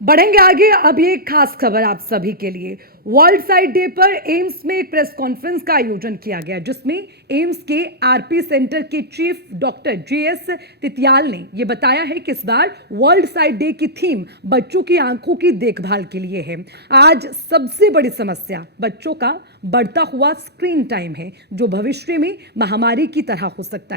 बढ़ेंगे आगे। अब ये एक खास खबर आप सभी के लिए। वर्ल्ड साइट डे पर एम्स में एक प्रेस कॉन्फ्रेंस का आयोजन किया गया, जिसमें एम्स के आरपी सेंटर के चीफ डॉक्टर जेएस तितियाल ने यह बताया है कि इस बार वर्ल्ड साइट डे की थीम बच्चों की आंखों की देखभाल के लिए है। आज सबसे बड़ी समस्या बच्चों का बढ़ता हुआ स्क्रीन टाइम है, जो भविष्य में महामारी की तरह हो सकता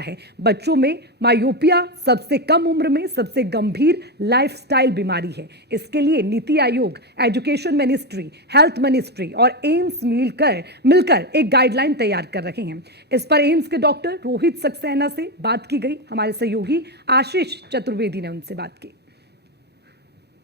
है। बच्चों में मायोपिया सबसे कम उम्र में सबसे गंभीर लाइफस्टाइल बीमारी है। इसके लिए NITI Aayog, education ministry, health ministry और एम्स मिलकर एक गाइडलाइन तैयार कर रहे हैं। इस पर एम्स के डॉक्टर रोहित सक्सेना से बात की गई। हमारे सहयोगी आशीष चतुर्वेदी ने उनसे बात की।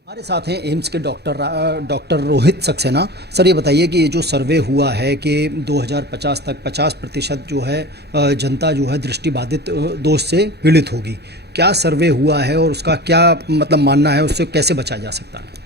हमारे साथ हैं एम्स के डॉक्टर रोहित सक्सेना। सर, ये बताइए कि ये जो सर्वे हुआ है कि 2050 तक 50% जो है जनता जो है दृष्टिबाधित दोष से पीड़ित होगी, क्या सर्वे हुआ है और उसका क्या मतलब मानना है, उससे कैसे बचा जा सकता है?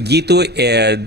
ये तो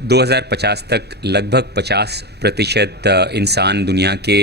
2050 तक लगभग 50% इंसान दुनिया के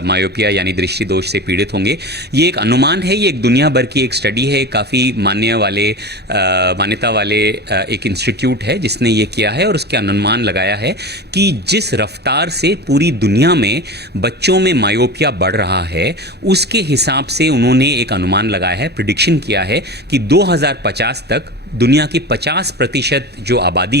मायोपिया यानी दृष्टि दोष से पीड़ित होंगे। ये एक अनुमान है, ये एक दुनिया भर की एक स्टडी है, काफ़ी मान्यता वाले एक इंस्टीट्यूट है जिसने ये किया है और उसके अनुमान लगाया है कि जिस रफ्तार से पूरी दुनिया में बच्चों में मायोपिया बढ़ रहा है, उसके हिसाब से उन्होंने एक अनुमान लगाया है, प्रिडिक्शन किया है कि 2050 तक दुनिया की 50% जो आबादी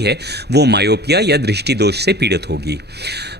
है वो मायोपिया या दृष्टि दोष से पीड़ित होगी।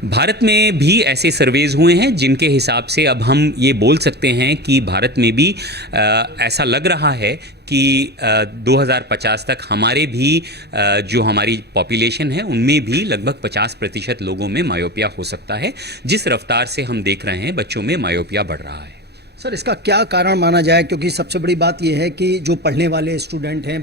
भारत में भी ऐसे सर्वेज हुए हैं जिनके हिसाब से अब हम ये बोल सकते हैं कि भारत में भी ऐसा लग रहा है कि 2050 तक हमारे भी जो हमारी पॉपुलेशन है उनमें भी लगभग 50% लोगों में मायोपिया हो सकता है, जिस रफ्तार से हम देख रहे हैं बच्चों में मायोपिया बढ़ रहा है। सर, इसका क्या कारण माना जाए? क्योंकि सबसे बड़ी बात यह है कि जो पढ़ने वाले स्टूडेंट हैं,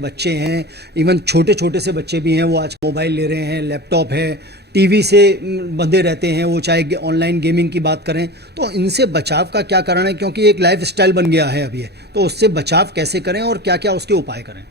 बच्चे हैं, इवन छोटे छोटे से बच्चे भी हैं, वो आज मोबाइल ले रहे हैं, लैपटॉप है, टीवी से बंधे रहते हैं, वो चाहे ऑनलाइन गेमिंग की बात करें, तो इनसे बचाव का क्या कारण है? क्योंकि एक लाइफस्टाइल बन गया है अब ये, तो उससे बचाव कैसे करें और क्या क्या उसके उपाय करें?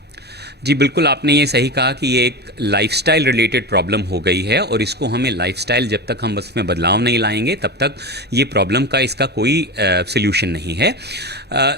जी बिल्कुल, आपने ये सही कहा कि ये एक लाइफस्टाइल रिलेटेड प्रॉब्लम हो गई है और इसको हमें लाइफस्टाइल, जब तक हम उसमें बदलाव नहीं लाएंगे तब तक ये प्रॉब्लम का इसका कोई सल्यूशन नहीं है।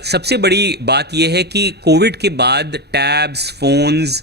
सबसे बड़ी बात यह है कि कोविड के बाद टैब्स, फ़ोन्स,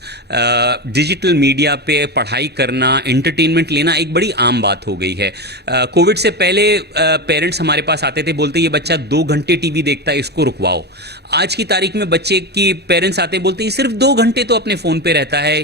डिजिटल मीडिया पे पढ़ाई करना, एंटरटेनमेंट लेना एक बड़ी आम बात हो गई है। कोविड से पहले पेरेंट्स हमारे पास आते थे, बोलते ये बच्चा 2 घंटे टीवी देखता है, इसको रुकवाओ। आज की तारीख में बच्चे की पेरेंट्स आते बोलते हैं सिर्फ 2 घंटे तो अपने फ़ोन पे रहता है,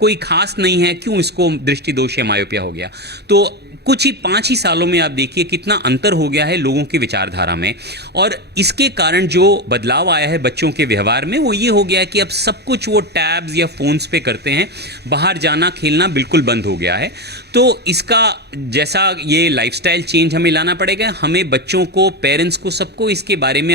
कोई खास नहीं है, क्यों इसको दृष्टि दोष या मायोपिया हो गया। तो कुछ ही 5 ही सालों में आप देखिए कितना अंतर हो गया है लोगों की विचारधारा में। और इसके कारण जो बदलाव आया है बच्चों के व्यवहार में वो ये हो गया है कि अब सब कुछ वो टैब्स या फ़ोन्स पे करते हैं, बाहर जाना खेलना बिल्कुल बंद हो गया है। तो इसका जैसा ये लाइफस्टाइल चेंज हमें लाना पड़ेगा, हमें बच्चों को, पेरेंट्स को, सबको इसके बारे में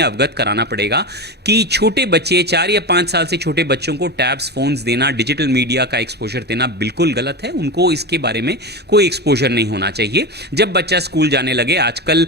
अवगत कराना पड़ेगा कि छोटे बच्चे, 4 या 5 साल से छोटे बच्चों को टैब्स, फ़ोन्स देना, डिजिटल मीडिया का एक्सपोजर देना बिल्कुल गलत है। उनको इसके बारे में कोई एक्सपोजर नहीं होना चाहिए। जब बच्चा स्कूल जाने लगे, आजकल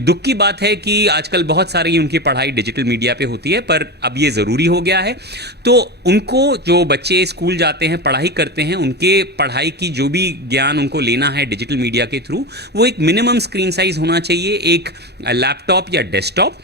दुख की बात है कि आजकल बहुत सारी उनकी पढ़ाई डिजिटल मीडिया पे होती है, पर अब ये ज़रूरी हो गया है। तो उनको, जो बच्चे स्कूल जाते हैं, पढ़ाई करते हैं, उनके पढ़ाई की जो भी ज्ञान उनको लेना है डिजिटल मीडिया के थ्रू, वो एक मिनिमम स्क्रीन साइज होना चाहिए, एक लैपटॉप या डेस्कटॉप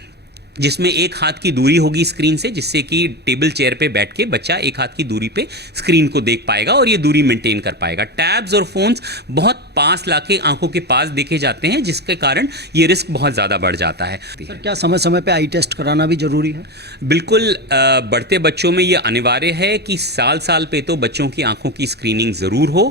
जिसमें एक हाथ की दूरी होगी स्क्रीन से, जिससे कि टेबल चेयर पे बैठ के बच्चा एक हाथ की दूरी पे स्क्रीन को देख पाएगा और ये दूरी मेंटेन कर पाएगा। टैब्स और फोन्स बहुत पास लाके आंखों के पास देखे जाते हैं, जिसके कारण ये रिस्क बहुत ज़्यादा बढ़ जाता है। सर, क्या समय समय पे आई टेस्ट कराना भी जरूरी है? बिल्कुल, बढ़ते बच्चों में ये अनिवार्य है कि साल पे तो बच्चों की आंखों की स्क्रीनिंग ज़रूर हो।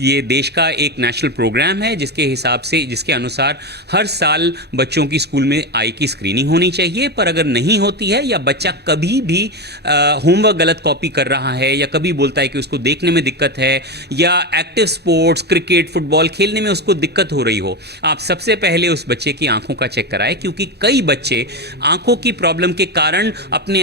ये देश का एक नेशनल प्रोग्राम है जिसके अनुसार हर साल बच्चों की स्कूल में आई की स्क्रीनिंग होनी चाहिए। पर अगर नहीं होती है या बच्चा कभी भी होमवर्क गलत कॉपी कर रहा है या कभी बोलता है कि उसको देखने में दिक्कत है या एक्टिव स्पोर्ट्स, क्रिकेट, फुटबॉल खेलने में उसको दिक्कत हो रही हो, आप सबसे पहले उस बच्चे की आंखों का चेक कराएं, क्योंकि कई बच्चे आंखों की प्रॉब्लम के कारण अपने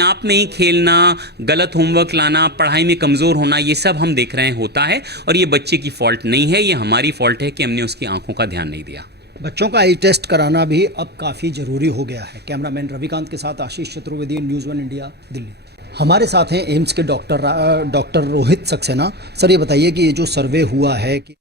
आप में ही खेलना, गलत होमवर्क लाना, पढ़ाई में कमज़ोर होना, ये सब हम देख रहे हैं होता है। और ये बच्चे की फॉल्ट नहीं है, ये हमारी फॉल्ट है कि हमने उसकी आंखों का ध्यान नहीं दिया। बच्चों का आई टेस्ट कराना भी अब काफ़ी ज़रूरी हो गया है। कैमरामैन रविकांत के साथ आशीष चतुर्वेदी, न्यूज़ 1 इंडिया, दिल्ली। हमारे साथ हैं एम्स के डॉक्टर रोहित सक्सेना। सर, ये बताइए कि ये जो सर्वे हुआ है कि